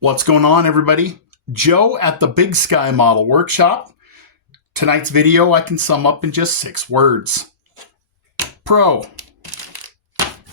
What's going on, everybody? Joe at the Big Sky Model Workshop. Tonight's video I can sum up in just 6 words. Pro.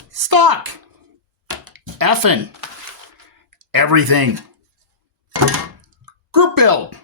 Stock. Effin'. Everything. Group build.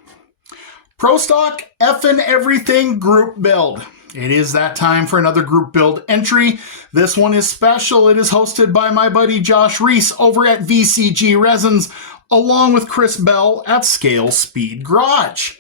Pro stock, effin' everything, group build. It is that time for another group build entry. This one is special. It is hosted by my buddy Josh Reese over at VCG Resins, along with Chris Bell at Scale Speed Garage.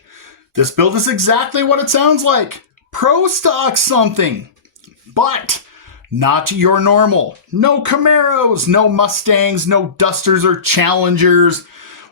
This build is exactly what it sounds like. Pro stock something, but not your normal. No Camaros, no Mustangs, no Dusters or Challengers.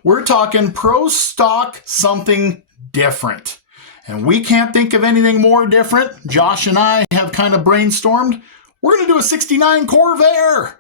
We're talking pro stock something different. And we can't think of anything more different. Josh and I have kind of brainstormed. We're going to do a 69 Corvair.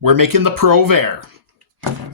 We're making the Provair.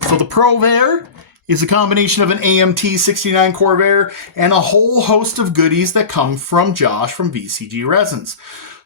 So the Provair is a combination of an AMT 69 Corvair and a whole host of goodies that come from Josh from VCG Resins.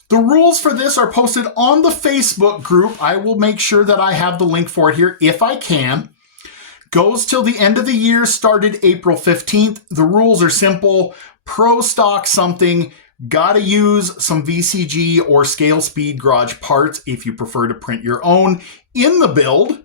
The rules for this are posted on the Facebook group. I will make sure that I have the link for it here if I can. Goes till the end of the year, started April 15th. The rules are simple. Pro stock something. Gotta use some VCG or Scale Speed Garage parts if you prefer to print your own in the build.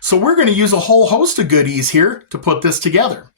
So we're going to use a whole host of goodies here to put this together.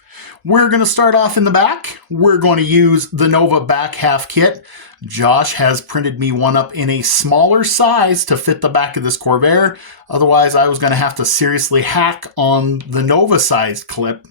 We're going to start off in the back. We're going to use the Nova back half kit. Josh has printed me one up in a smaller size to fit the back of this Corvair. Otherwise, I was going to have to seriously hack on the Nova sized clip.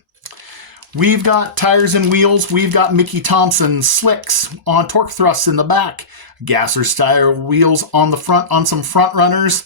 We've got tires and wheels. We've got Mickey Thompson slicks on torque thrusts in the back. Gasser style wheels on the front on some front runners.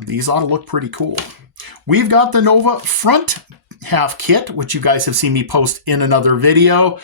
These ought to look pretty cool. We've got the Nova front half kit, which you guys have seen me post in another video.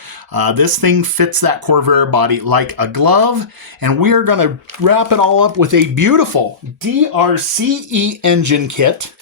This thing fits that Corvair body like a glove, and we are going to wrap it all up with a beautiful DRCE engine kit.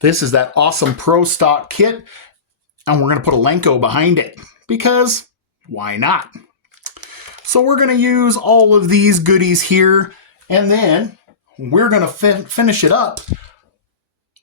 This is that awesome Pro stock kit, and we're going to put a Lenco behind it because why not? So we're going to use all of these goodies here, and then we're going to finish it up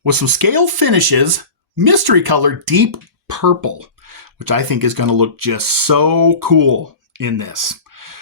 with some Scale Finishes mystery color deep purple, which I think is going to look just so cool in this.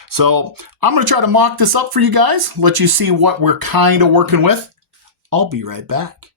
So I'm going to try to mock this up for you guys, let you see what we're kind of working with. I'll be right back.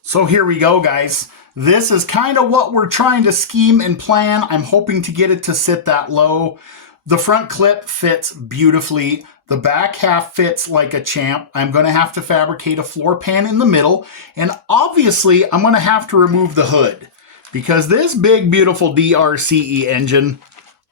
So here we go, guys. This is kind of what we're trying to scheme and plan. I'm hoping to get it to sit that low. The front clip fits beautifully. The back half fits like a champ. I'm going to have to fabricate a floor pan in the middle. And obviously, I'm going to have to remove the hood because this big, beautiful DRCE engine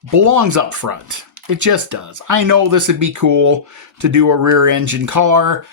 belongs up front. It just does. I know this would be cool to do a rear engine car,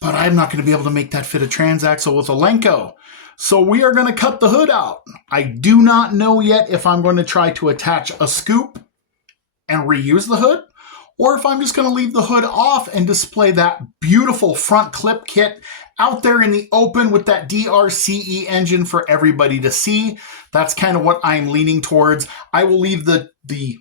but I'm not going to be able to make that fit a transaxle with a Lenco. So we are going to cut the hood out. I do not know yet if I'm going to try to attach a scoop and reuse the hood, or if I'm just going to leave the hood off and display that beautiful front clip kit out there in the open with that DRCE engine for everybody to see. That's kind of what I'm leaning towards. I will leave the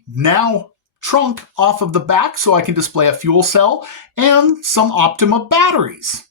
now trunk off of the back so I can display a fuel cell and some Optima batteries.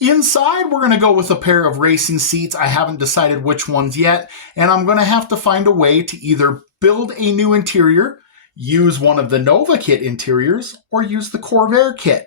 Inside, we're going to go with a pair of racing seats. I haven't decided which ones yet, and I'm going to have to find a way to either build a new interior, use one of the Nova kit interiors, or use the Corvair kit.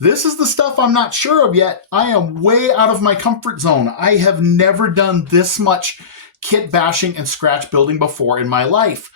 This is the stuff I'm not sure of yet. I am way out of my comfort zone. I have never done this much kit bashing and scratch building before in my life.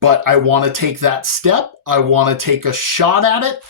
But I want to take that step. I want to take a shot at it.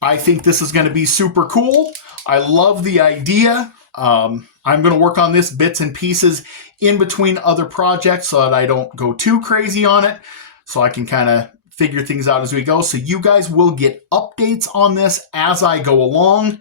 I think this is going to be super cool. I love the idea. I'm going to work on this bits and pieces in between other projects so that I don't go too crazy on it, so I can kind of figure things out as we go. So you guys will get updates on this as I go along.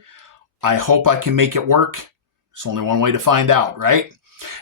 I hope I can make it work. There's only one way to find out, right?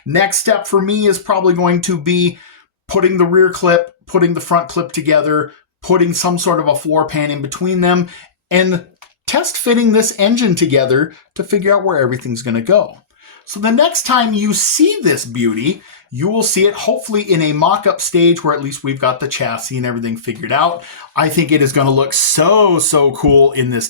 Next step for me is probably going to be putting the rear clip, putting the front clip together, putting some sort of a floor pan in between them, and test fitting this engine together to figure out where everything's going to go. So the next time you see this beauty, You will see it hopefully in a mock-up stage where at least we've got the chassis and everything figured out. I think it is going to look so cool in this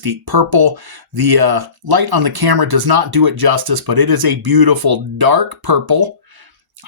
deep purple. The light on the camera does not do it justice, but it is a beautiful dark purple.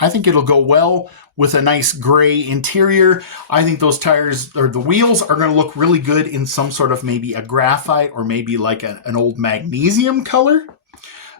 I think it'll go well with a nice gray interior. I think those tires, or the wheels, are going to look really good in some sort of maybe a graphite or maybe like an old magnesium color.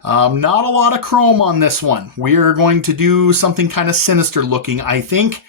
Not a lot of chrome on this one. We are going to do something kind of sinister looking, I think.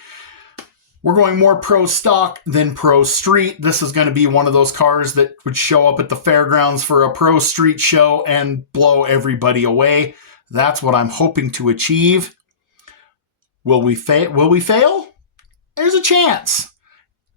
We're going more pro stock than pro street. This is going to be one of those cars that would show up at the fairgrounds for a pro street show and blow everybody away. That's what I'm hoping to achieve. Will we fail? There's a chance.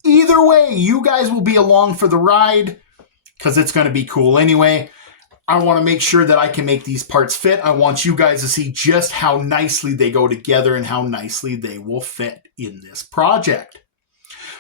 Either way, you guys will be along for the ride because it's going to be cool anyway. I want to make sure that I can make these parts fit. I want you guys to see just how nicely they go together and how nicely they will fit in this project.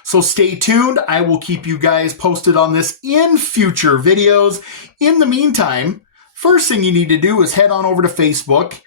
So stay tuned. I will keep you guys posted on this in future videos. In the meantime, first thing you need to do is head on over to Facebook.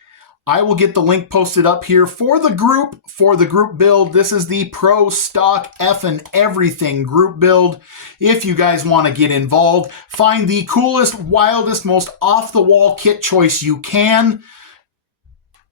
I will get the link posted up here for the group build. This is the Pro Stock F&E Everything group build. If you guys want to get involved, find the coolest, wildest, most off-the-wall kit choice you can,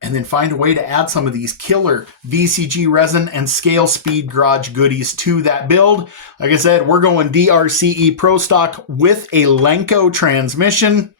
and then find a way to add some of these killer VCG resin and scale speed garage goodies to that build. Like I said, we're going DRCE Pro Stock with a Lenco transmission.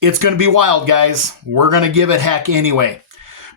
It's going to be wild, guys. We're going to give it heck anyway.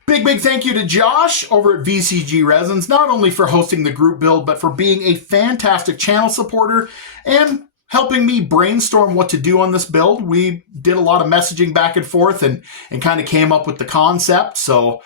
Big thank you to Josh over at VCG Resins, not only for hosting the group build, but for being a fantastic channel supporter and helping me brainstorm what to do on this build. We did a lot of messaging back and forth and kind of came up with the concept. So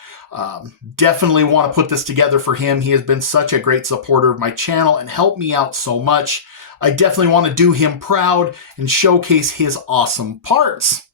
definitely want to put this together for him. He has been such a great supporter of my channel and helped me out so much. I definitely want to do him proud and showcase his awesome parts.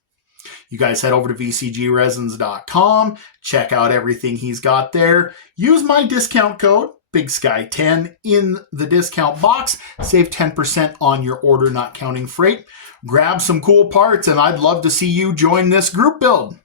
You guys head over to VCGResins.com, check out everything he's got there. Use my discount code, BigSky10, in the discount box. Save 10% on your order, not counting freight. Grab some cool parts, and I'd love to see you join this group build.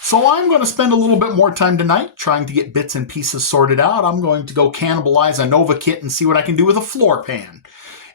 So I'm going to spend a little bit more time tonight trying to get bits and pieces sorted out. I'm going to go cannibalize a Nova kit and see what I can do with a floor pan.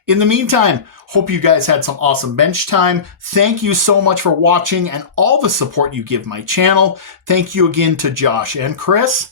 In the meantime, hope you guys had some awesome bench time. Thank you so much for watching and all the support you give my channel. Thank you again to Josh and Chris.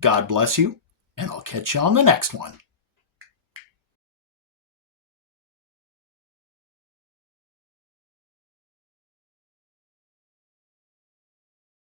God bless you, and I'll catch you on the next one.